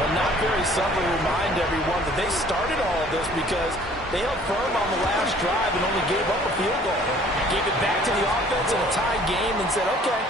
will not very subtly remind everyone that they started all of this because they held firm on the last drive and only gave up a field goal. Gave it back to the offense in a tied game and said, okay,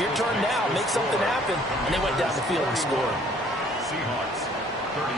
your turn now, make something happen. And they went down the field and scored. Seahawks, 34.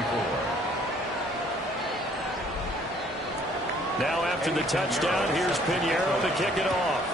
Now after the touchdown, here's Pinheiro to kick it off.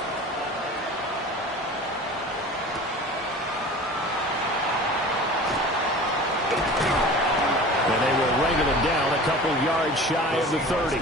And they will wrangle him down a couple yards shy of the 30.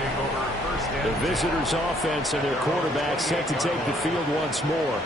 The visitors' offense and their quarterback set to take the field once more.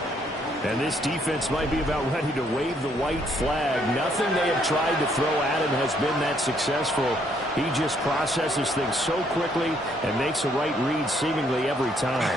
And this defense might be about ready to wave the white flag. Nothing they have tried to throw at him has been that successful. He just processes things so quickly and makes a right read seemingly every time.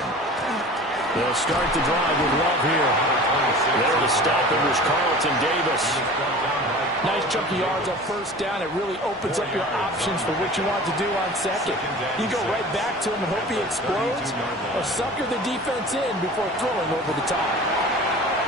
They'll start the drive with Love here. There to stop him was Carlton Davis. Nice chunky yards on first down. It really opens up your options for what you want to do on second. You go right back to him and hope he explodes, or sucker the defense in before throwing over the top.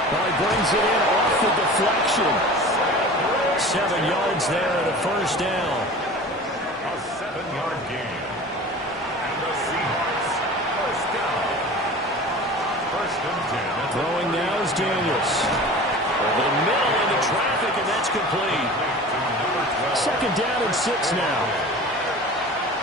Well, he brings it in off the deflection. 7 yards there at a first down. A 7-yard gain. And the Seahawks first down. First and 10. Throwing now is Daniels. Over the middle into traffic, and that's complete. Second down and 6 now.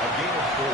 A gain of 4.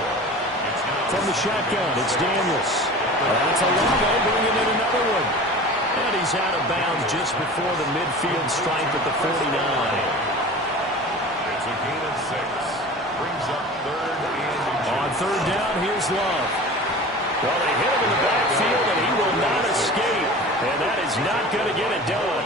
It's now From the shotgun, it's Daniels. That's Olave bringing in another one. And he's out of bounds just before the midfield stripe at the 49. It's a gain of 6. Brings up third and 2. On third down, here's Love. Well, they hit him in the backfield, and he will not escape. And that is not going to get it done.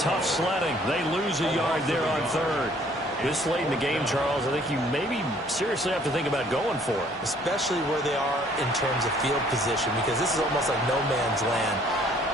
Tough sledding. They lose a yard there on third. This late in the game, Charles, I think you maybe seriously have to think about going for it. Especially where they are in terms of field position, because this is almost like no man's land.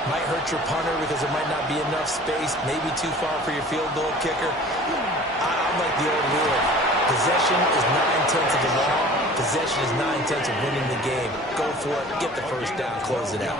Might hurt your punter because there might not be enough space, maybe too far for your field goal kicker. I'm like the old rule. Possession is 9/10 of the law. Possession is 9/10 of winning the game. Go for it, get the first down, close it out.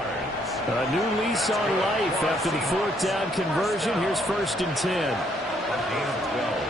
A new lease on life after the fourth down conversion. Here's first and 10. A gain of 12.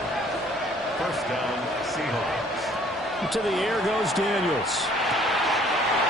First down, Seahawks. To the air goes Daniels.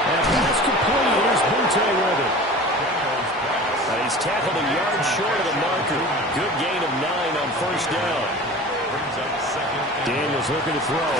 And pass complete. Here's Butte with it. He's tackled a yard short of the marker. Good gain of 9 on first down. Brings up second and Daniels looking to throw.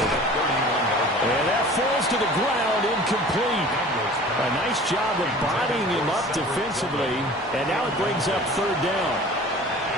And that falls to the ground, incomplete. A nice job of bodying him up defensively. And now it brings up third down.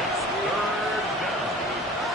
It's third down.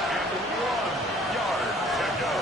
And 1 yard to go.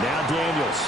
Now Daniels.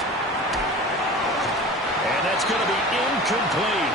And that's going to be incomplete.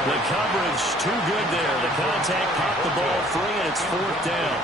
The coverage too good there. The contact popped the ball free, and it's fourth down.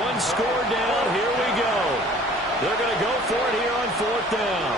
One score down. Here we go. They're going to go for it here on fourth down.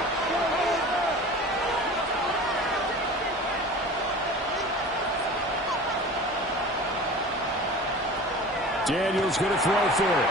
Daniels going to throw for it.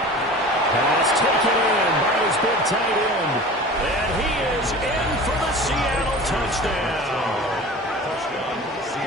Pass taken in by his big tight end. And he is in for the Seattle touchdown.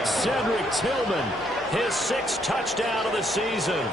Cedric Tillman, His 6th touchdown of the season.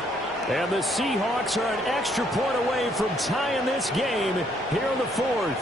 and the Seahawks are an extra point away from tying this game here in the fourth.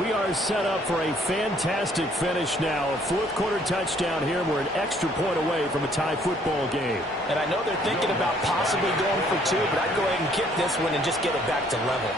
We are set up for a fantastic finish now. A fourth quarter touchdown here. We're an extra point away from a tie football game. And I know they're thinking about possibly going for 2, but I'd go ahead and kick this one and just get it back to level.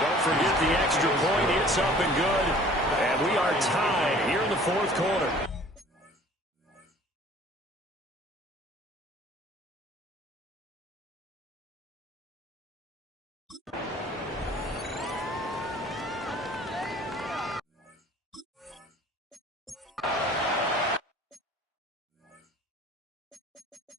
Don't forget the extra point. It's up and good. And we are tied here in the fourth quarter.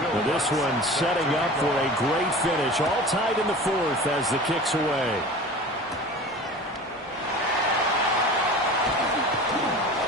Well, this one setting up for a great finish. All tied in the fourth as the kick's away.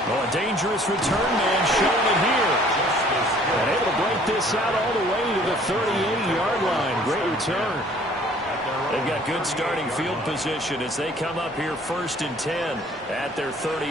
Oh, a dangerous return man showing it here. And able to break this out all the way to the 38-yard line. Great return. They've got good starting field position as they come up here 1st and 10 at their 38.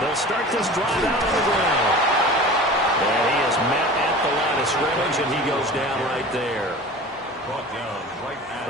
They'll start this drive out on the ground. And he is met at the line of scrimmage, and he goes down right there.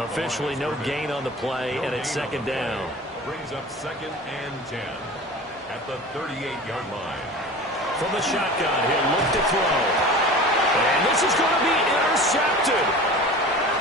Officially no gain on the play, and it's 2nd down. Brings up 2nd and 10 at the 38-yard line. From the shotgun, he'll look to throw. And this is going to be intercepted.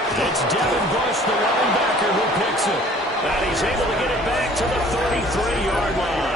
It's Devin Bush, the linebacker, who picks it. And he's able to get it back to the 33-yard line.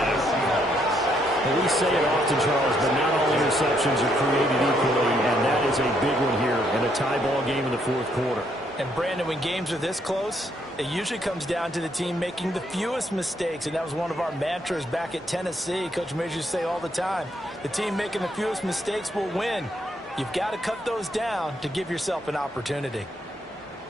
Well, we say it often, Charles, but not all interceptions are created equally, and that is a big one here in a tie ball game in the 4th quarter. And, Brandon, when games are this close, it usually comes down to the team making the fewest mistakes, and that was one of our mantras back at Tennessee. Coach Majors used to say all the time, the team making the fewest mistakes will win. You've got to cut those down to give yourself an opportunity.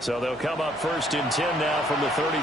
So they'll come up 1st and 10 now from the 33.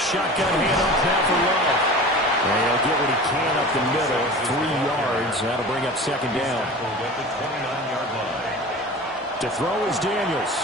Shotgun handoff now for Love. And he'll get what he can up the middle, 3 yards. That'll bring up 2nd down. At the 29-yard line. To throw is Daniels.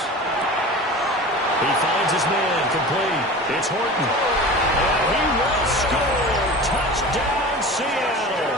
He finds his man complete. It's Horton. And he will score. Touchdown, Seattle.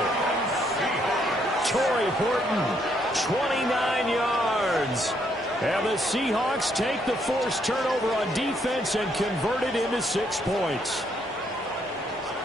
Torrey Horton, 29 yards. And the Seahawks take the forced turnover on defense and convert it into 6 points.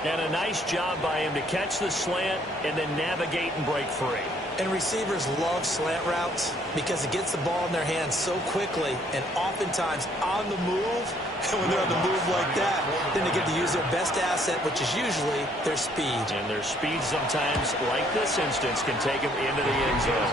And a nice job by him to catch the slant and then navigate and break free. And receivers love slant routes because it gets the ball in their hands so quickly and oftentimes on the move. And when they're on the move like that, then they get to use their best asset, which is usually their speed. And their speed sometimes, like this instance, can take them into the end zone.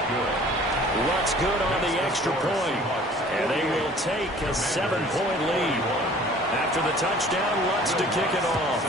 Luck's good on the extra point. And they will take a 7-point lead. After the touchdown, Lutz to kick it off.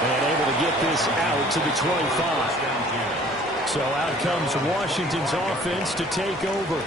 And able to get this out to the 25. So out comes Washington's offense to take over.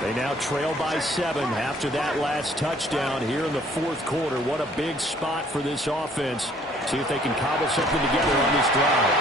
They now trail by 7 after that last touchdown here in the 4th quarter. What a big spot for this offense. See if they can cobble something together on this drive.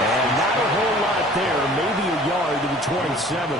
And not a whole lot there, maybe a yard to the 27.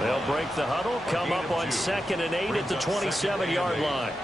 They'll break the huddle, come up on 2nd and 8 at the 27-yard line.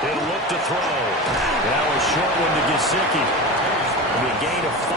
He'll look to throw. Now a short one to Gesicki. It'll be a gain of 5.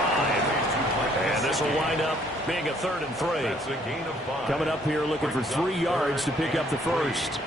And this will wind up being a 3rd and 3. That's a gain of 5. Coming up here looking for 3 yards to pick up the first.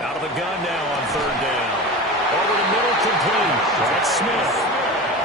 Out of the gun now on 3rd down. Over the middle, complete. That's Smith.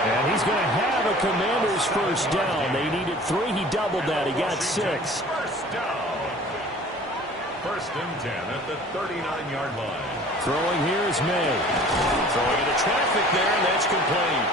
And he's going to have a Commander's first down. They needed 3. He doubled that. He got 6. First down. 1st and 10 at the 39-yard line. Throwing here is May. Throwing into traffic there, and that's complete.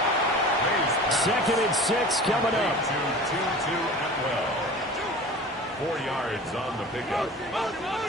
2nd and 6 coming up. 2-2 Atwell. 4 yards on the pickup.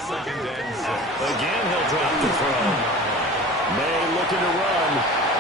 2nd and 6. Again, he'll drop the throw. May looking to run.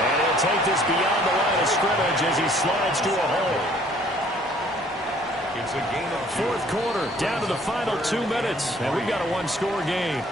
And he'll take this beyond the line of scrimmage as he slides to a hole. It's a gain of 2. 4th quarter, down to the final 2 minutes. And we've got a 1-score game.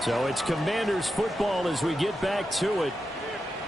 So it's Commanders football as we get back to it.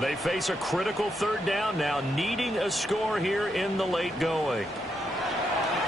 They face a critical 3rd down now, needing a score here in the late going.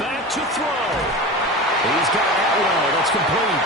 Back to throw. He's got Atwell. That's complete.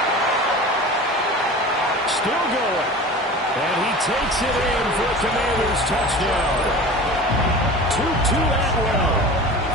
Still going. And he takes it in for a Commanders touchdown. 2-2 Atwell.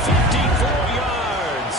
54 yards.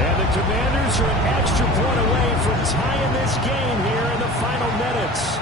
And the Commanders are an extra point away from tying this game here in the final minutes.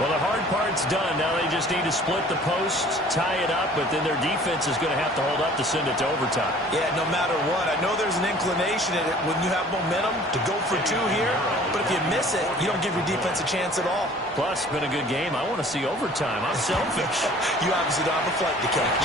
Well, the hard part's done. Now they just need to split the posts, tie it up, but then their defense is going to have to hold up to send it to overtime. Yeah, no matter what. I know there's an inclination in it when you have momentum to go for two here, but if you miss it, you don't give your defense a chance at all. Plus, been a good game. I want to see overtime. I'm selfish. You obviously don't have a flight to catch.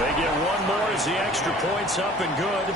They get one more as the extra point's up and good.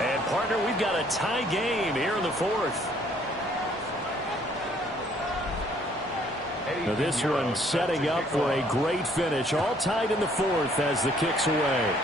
And, partner, we've got a tie game here in the fourth. Now this one setting up for a great finish. All tied in the fourth as the kick's away.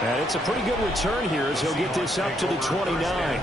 And it's a pretty good return here as he'll get this up to the 29.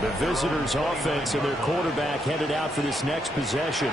The visitors' offense and their quarterback headed out for this next possession.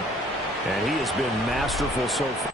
And he has been masterful so far.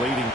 Leading.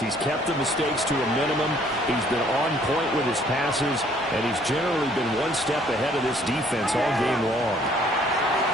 He's kept the mistakes to a minimum. He's been on point with his passes, and he's generally been one step ahead of this defense all game long.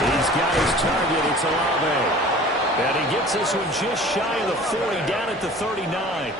He's got his target. It's Olave. And he gets this one just shy of the 40, down at the 39. A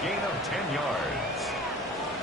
gain of 10 yards.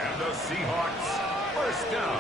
And the Seahawks first down.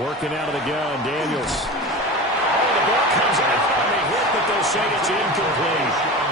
Working out of the gun, Daniels. Oh, the ball comes out on the hit, but they'll say it's incomplete.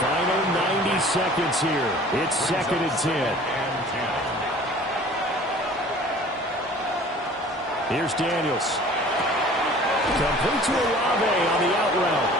Final 90 seconds here. It's second and 10. Here's Daniels. Complete to Olave on the out route.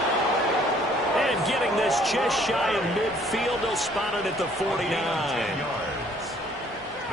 And getting this just shy of midfield. They'll spot it at the 49. 10 yards.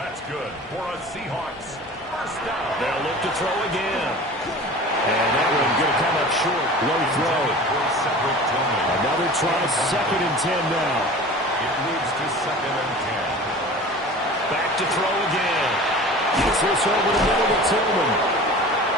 That's good for a Seahawks first down. They'll look to throw again. And that one going to come up short. Low throw. Another try, second and 10 now. It moves to second and 10. Back to throw again. Gets this over the middle to Tillman.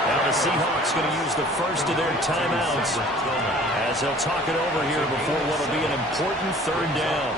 Now the Seahawks going to use the first of their timeouts as they'll talk it over here before what will be an important third down.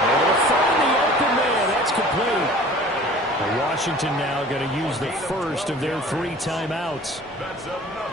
And they'll find the open man. That's complete. Washington now going to use the first of their 3 timeouts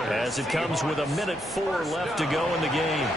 as it comes with 1:04 left to go in the game.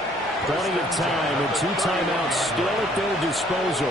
Plenty of time and 2 timeouts still at their disposal.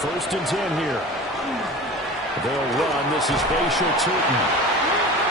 First and 10 here. They'll run. This is Facial Turton.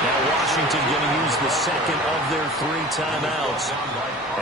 Now Washington going to use the second of their 3 timeouts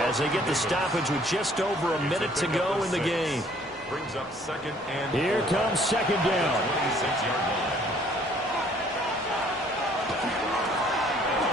as they get the stoppage with just over a minute to go in the game. Brings up second and here comes second down. 26-yard line.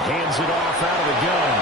Hands it off out of the gun.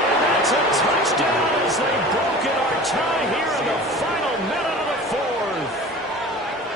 And that's a touchdown as they've broken our tie here in the final minute of the fourth.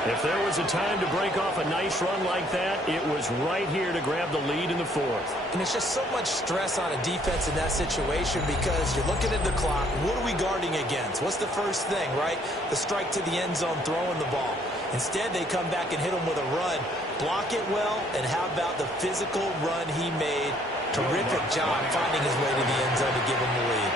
If there was a time to break off a nice run like that, it was right here to grab the lead in the fourth. And it's just so much stress on a defense in that situation because you're looking at the clock. What are we guarding against? What's the first thing, right? The strike to the end zone, throwing the ball. Instead, they come back and hit him with a run. Block it well, and how about the physical run he made? Terrific job finding his way to the end zone to give him the lead.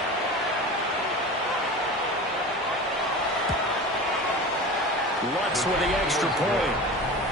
Lutz with the extra point.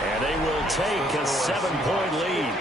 And they will take a 7-point lead.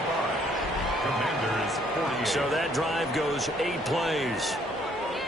So that drive goes 8 plays.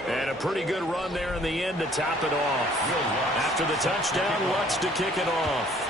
And a pretty good run there in the end to top it off. After the touchdown, Lutz to kick it off.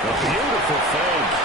A beautiful fake.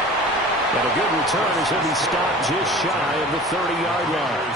And a good return as he'll be stopped just shy of the 30-yard line.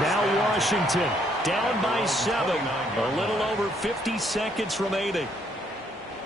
Now Washington down by 7. A little over 50 seconds remaining.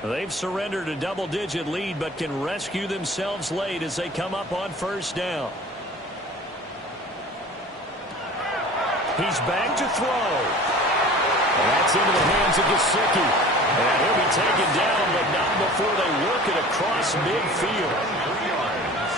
They've surrendered a double-digit lead but can rescue themselves late as they come up on first down. He's back to throw. And that's into the hands of Gesicki. And he'll be taken down, but not before they work it across midfield. 3 yards.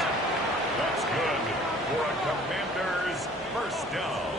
That's good for a Commanders first down.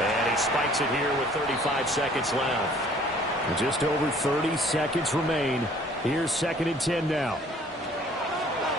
And he spikes it here with 35 seconds left. Just over 30 seconds remain. Here's 2nd and 10 now.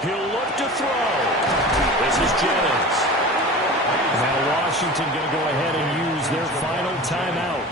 He'll look to throw. This is Jennings. Now Washington going to go ahead and use their final timeout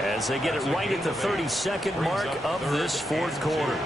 as they get it right at the 32nd mark of this 4th quarter.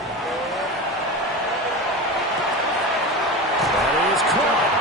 That is caught.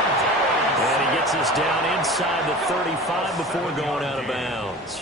And he gets us down inside the 35 before going out of bounds.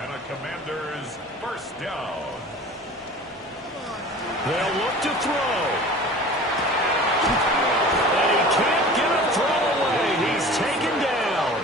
And a Commanders first down. They'll look to throw. And he can't get a throw away. He's taken down.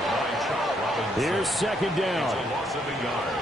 Here's 2nd down. It's a loss of a yard.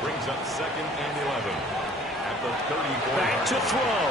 Brings up 2nd and 11 at the 34. Back to throw.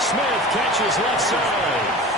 Smith catches left side.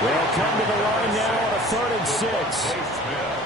They'll come to the line now on a 3rd and 6. Smith.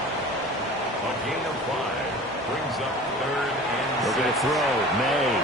A gain of 5 brings up 3rd and 6. They're going to throw. May.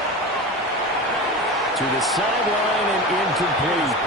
To the sideline and incomplete.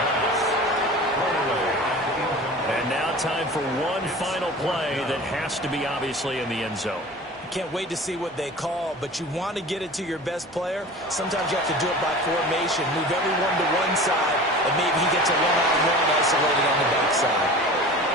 And now time for one final play that has to be obviously in the end zone. Can't wait to see what they call, but you want to get it to your best player. Sometimes you have to do it by formation. Move everyone to one side, and maybe he gets a one-on-one isolated on the backside.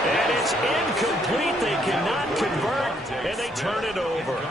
And it's incomplete. They cannot convert, and they turn it over.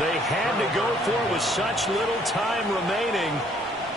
They had to go for it with such little time remaining,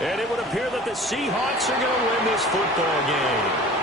and it would appear that the Seahawks are going to win this football game.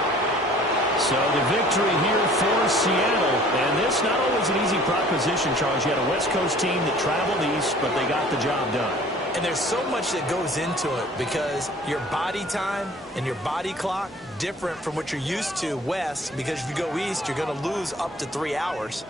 So the victory here for Seattle, and this not always an easy proposition, Charles. You had a West Coast team that traveled east, but they got the job done. And there's so much that goes into it because your body time and your body clock different from what you're used to west, because if you go east, you're going to lose up to 3 hours,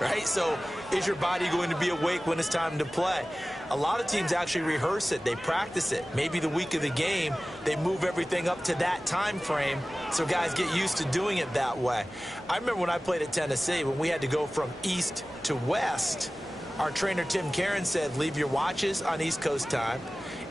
right? So is your body going to be awake when it's time to play? A lot of teams actually rehearse it. They practice it. Maybe the week of the game, they move everything up to that time frame so guys get used to doing it that way. I remember when I played at Tennessee, when we had to go from east to west, our trainer Tim Karen said, leave your watches on East Coast time.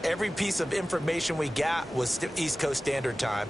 Every piece of information we got was East Coast Standard Time.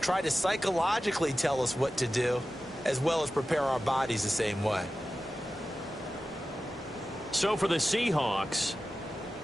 Try to psychologically tell us what to do, as well as prepare our bodies the same way. So for the Seahawks,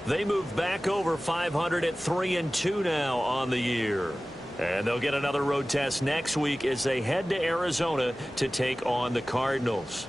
they move back over 500 at 3-2 now on the year. And they'll get another road test next week as they head to Arizona to take on the Cardinals.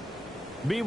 Meanwhile,